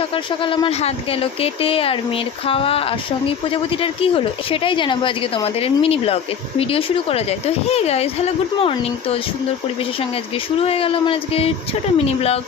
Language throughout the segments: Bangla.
সকাল সকাল আমার হাত গেল কেটে, আর মেয়ের খাওয়া, আর সঙ্গে প্রজাপতিটার কি হলো সেটাই জানাবো আজকে তোমাদের মিনি ব্লগে। ভিডিও শুরু করা যায় তো। Hey guys, hello, good morning. তো সুন্দর পরিবেশের সঙ্গে আজকে শুরু হয়ে গেল আমার আজকে ছোট মিনি ব্লগ।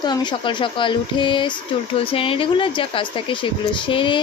তো আমি সকাল সকাল উঠে চুল টুল সেরে রেগুলার যা কাজ থাকে সেগুলো সেরে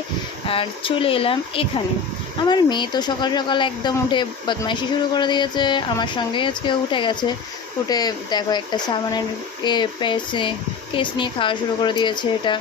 আর চলে এলাম এখানে। আমার মেয়ে তো সকাল সকাল একদম উঠে বদমাইশি শুরু করে দিয়েছে, আমার সঙ্গে আজকে উঠে গেছে। উঠে দেখো একটা সাবানের কেস নিয়ে খাওয়া শুরু করে দিয়েছে। এটা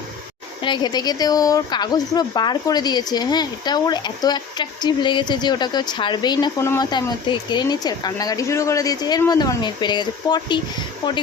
খেতে খেতে ওর কাগজ পুরো বার করে দিয়েছে। হ্যাঁ, এটা ওর এত অ্যাট্রাকটিভ লেগেছে যে ওটাকে ও ছাড়বেই না কোনো মতে। আমি ওর থেকে কেড়ে নিচ্ছি আর কান্নাকাটি শুরু করে দিয়েছে। এর মধ্যে আমার মেয়ে পেরে গেছে পটি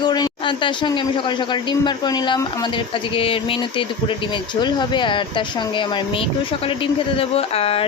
করে। আর তার সঙ্গে আমি সকাল সকাল ডিম বার করে নিলাম। আমাদের আজকে মেনুতে দুপুরে ডিমের ঝোল হবে, আর তার সঙ্গে আমার মেয়েকেও সকালে ডিম খেতে দেবো। আর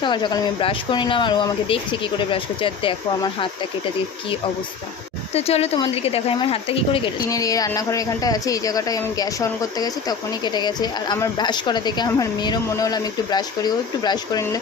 সকাল সকাল আমি ব্রাশ করে নিলাম, আর ও আমাকে দেখছে কী করে ব্রাশ করছে। আর দেখো আমার হাতটা কেটে দিয়ে কী অবস্থা। তো চলো তোমাদেরকে দেখাই আমার হাতটা কী করে কেটে। টিনের রান্নাঘরের এখানটায় আছে, এই জায়গাটায় আমি গ্যাস অন করতে গেছি তখনই কেটে গেছে। আর আমার ব্রাশ করা দেখে আমার মেয়েরও মনে হলো আমি একটু ব্রাশ করি, ও একটু ব্রাশ করে নিল।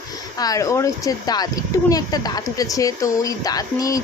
আর ওর হচ্ছে দাঁত, একটুখানি একটা দাঁত উঠেছে, তো ওই দাঁত নিয়েই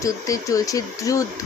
চলছে যুদ্ধ।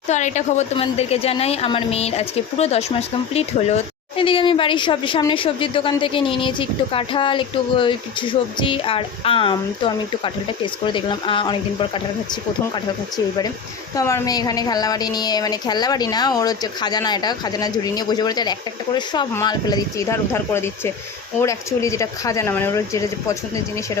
তো আর একটা খবর তোমাদেরকে জানাই, আমার মেয়ের আজকে পুরো 10 মাস কমপ্লিট হলো। এদিকে আমি বাড়ির সামনের সবজির দোকান থেকে নিয়ে নিয়েছি একটু কাঁঠাল, একটু কিছু সবজি আর আম। তো আমি একটু কাঁঠালটা টেস্ট করে দেখলাম, অনেকদিন পর কাঁঠাল খাচ্ছি, প্রথম কাঁঠাল খাচ্ছি এইবারে। তো আমার মেয়ে এখানে খেলনাবাড়ি নিয়ে, মানে খেলনাবাড়ি না, ওর হচ্ছে খাজানা, এটা খাজানা ঝুড়ি নিয়ে বসে পড়েছে। আর একটা একটা করে সব মাল ফেলে দিচ্ছে, ইধার উধার করে দিচ্ছে। ওর অ্যাকচুয়ালি যেটা খাজানা, মানে ওর যেটা যে পছন্দের জিনিস সেটা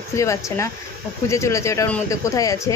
ও খুঁজে পাচ্ছে না, ও খুঁজে চলেছে ওটার মধ্যে কোথায় আছে।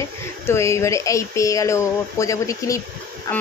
তো এইবারে এই পেয়ে গেল ওর প্রজাপতি ক্লিপ,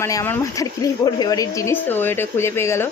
মানে আমার মাথার ক্লিপ ওর ফেভারিট জিনিস, তো এটা খুঁজে পেয়ে গেল।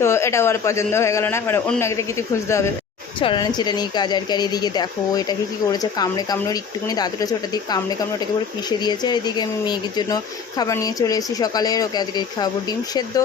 তো এটা ওর পছন্দ হয়ে গেল না, মানে অন্য একটা কিছু খুঁজতে হবে। ছড়ানো ছিটানি কাজ আর কি। আর এদিকে দেখো এটাকে কী করেছে, কামড়ে ওর একটুখানি দাঁত উঠেছে, ওটা দিয়ে কামড়ে ওটাকে পুরো পিষে দিয়েছে। আর এদিকে আমি মেয়ের জন্য খাবার নিয়ে চলে এসেছি সকালের। ওকে আজকে খাবো ডিম সেদ্ধ।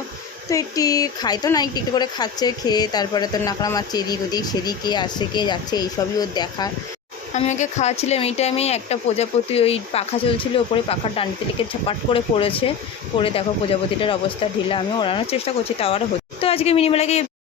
তো একটি খাই তো না, একটু করে খাচ্ছে, খেয়ে তারপরে তো নাকড়া মারছে এদিক ওদিক, সেদিকে আসছে কে যাচ্ছে এইসবই ওর দেখা। আমি ওকে খাওয়াচ্ছিলাম, এই টাইমে একটা প্রজাপতি ওই পাখা চলছিল ওপরে, পাখার ডান্ডিতে লেগে ঝাপাট করে পড়েছে। দেখো প্রজাপতিটার অবস্থা ঢিলা। আমি ওড়ানোর চেষ্টা করছি, তাও আর হচ্ছে। তো আজকে মিনিমালাকে